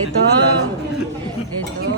Ito. Ito.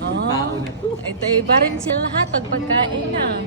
Oh. Ito, iba rin sila lahat pag pagkain na.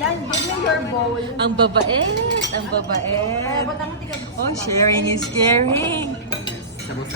Yan, give me your bowl. Ang babait. Ang babait. Oh, sharing is caring. Ang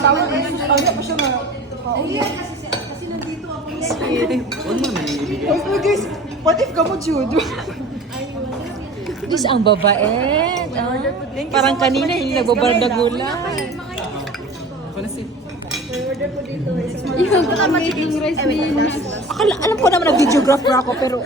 tawag na yun. Ang pa siya nga. Sharing. Oh, guys, what if ka mo, Jude? Diyos, ang babait. Ah, parang kanina yung nagbabardagulan. Yung magiging rice na. Akala, alam ko naman nag-videographer ako, pero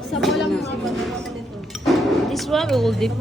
Sabaw lang mo. this one we will dip.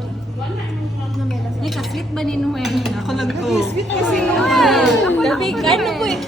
May ka-sweet ba ni Noel? Ako lang to. Sabi, kain na po eh.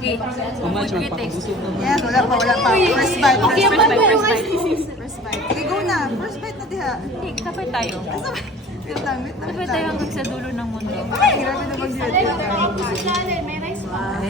Okay. Mama, magpapabusog naman. Yan, wala pa. First bite. Okay, First bite. First bite. Okay, go na. First bite na diha. Hindi, kapay tayo. Wait lang. Kapay tayo hanggang sa dulo ng mundo. Ay, grabe na mag-diet. May rice pa.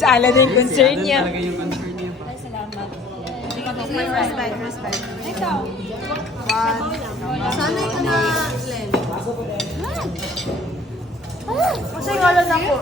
Sa Aladdin concern niya. Talaga yung concern niya pa. First bite. Ikaw. One. Sanay ka na, Len. Kasi ngalan ako.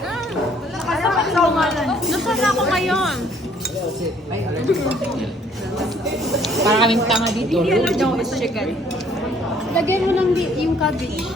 Nasaan ako ngayon? Parang kaming tanga dito. No, it's chicken. Lagyan mo lang yung cabbage.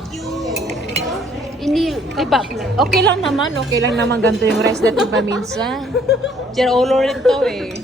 Hindi, Diba, okay lang naman ganito yung rice dati pa minsan. Ulo rin to eh.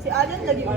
Si Alan lagi mo.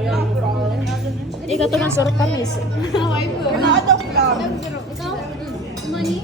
Ikaw to ng sarap kamis. Hawaii po. Nakadaw ko lang. Ikaw? Money?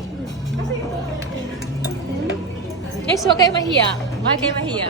Guys, huwag kayo mahiya. Huwag kayo mahiya.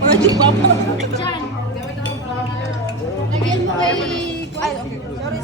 Wala di pa po. Diyan. Lagyan mo kay... Ay, okay. Sorry.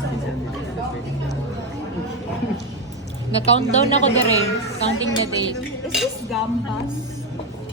Na-countdown ako dire. Counting the day. Is this gambas?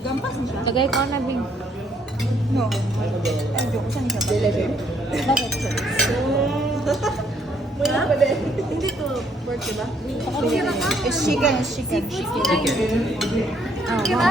Gambas na siya? Tagay ko na bing. No. Ay, joke. Saan siya? Bakit siya? Hindi to work, diba? It's chicken. Diba?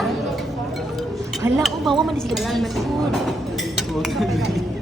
Hala, bawa man sila seafood.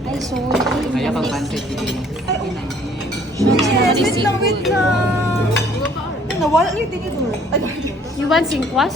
Ay, sorry. Kaya pang pancit dito. Yes, wait lang. Nawala yung tinidor. You want singkwas?